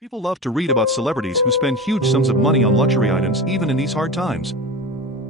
People love to read about celebrities who spend huge sums of money on luxury items even in these hard times.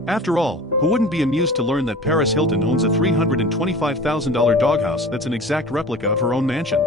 After all, who wouldn't be amused to learn that Paris Hilton owns a $325,000 doghouse that's an exact replica of her own mansion?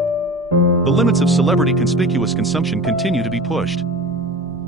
The limits of celebrity conspicuous consumption continue to be pushed.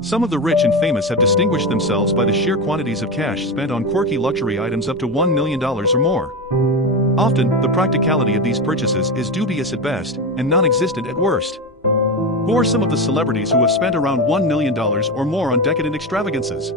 Some of the rich and famous have distinguished themselves by the sheer quantities of cash spent on quirky luxury items up to $1 million or more. Often, the practicality of these purchases is dubious at best and non-existent at worst. Who are some of the celebrities who have spent around $1 million or more on decadent extravagances?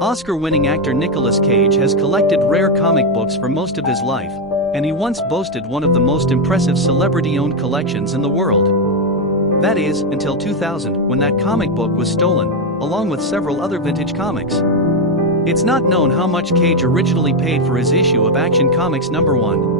Oscar-winning actor Nicolas Cage has collected rare comic books for most of his life, and he once boasted one of the most impressive celebrity-owned collections in the world. That is, until 2000, when that comic book was stolen, along with several other vintage comics. It's not known how much Cage originally paid for his issue of Action Comics #1.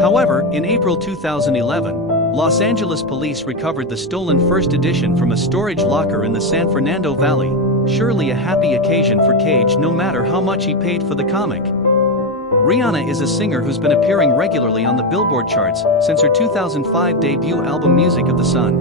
However, in April 2011, Los Angeles police recovered the stolen first edition from a storage locker in the San Fernando Valley, surely a happy occasion for Cage no matter how much he paid for the comic. Rihanna is a singer who's been appearing regularly on the Billboard charts since her 2005 debut album Music of the Sun.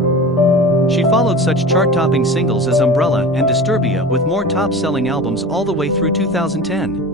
She followed such chart-topping singles as Umbrella and Disturbia with more top-selling albums all the way through 2010.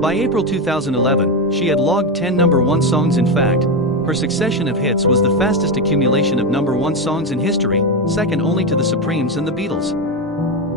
By April 2011, she had logged 10 #1 songs. In fact, her succession of hits was the fastest accumulation of #1 songs in history, second only to the Supremes and the Beatles.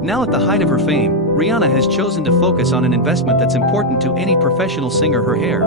Now at the height of her fame, Rihanna has chosen to focus on an investment that's important to any professional singer: her hair.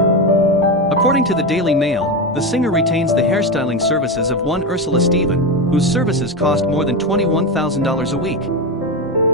According to the Daily Mail, the singer retains the hairstyling services of one Ursula Stephen, whose services cost more than $21,000 a week.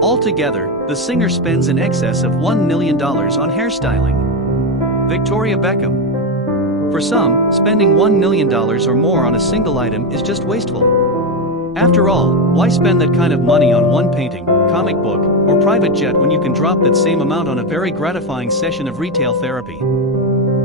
Altogether, the singer spends in excess of $1 million on hairstyling. Victoria Beckham. For some, spending $1 million or more on a single item is just wasteful. After all, why spend that kind of money on one painting, comic book, or private jet when you can drop that same amount on a very gratifying session of retail therapy?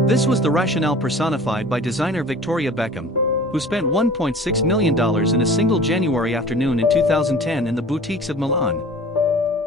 This was the rationale personified by designer Victoria Beckham, who spent $1.6 million in a single January afternoon in 2010 in the boutiques of Milan.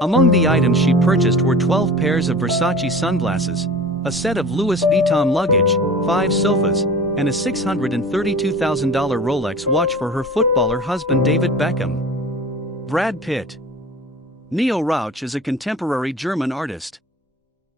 Among the items she purchased were 12 pairs of Versace sunglasses, a set of Louis Vuitton luggage, 5 sofas, and a $632,000 Rolex watch for her footballer husband David Beckham. Brad Pitt. Neo Rauch is a contemporary German artist.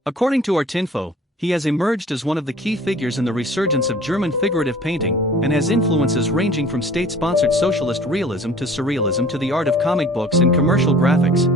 According to Artinfo, he has emerged as one of the key figures in the resurgence of German figurative painting, and has influences ranging from state-sponsored socialist realism to surrealism to the art of comic books and commercial graphics.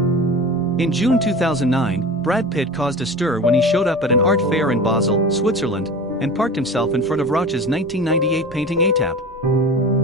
In June 2009, Brad Pitt caused a stir when he showed up at an art fair in Basel, Switzerland, and parked himself in front of Rauch's 1998 painting A-Tap.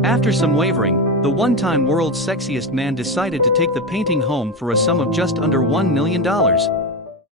After some wavering, the one-time world's sexiest man decided to take the painting home for a sum of just under $1 million.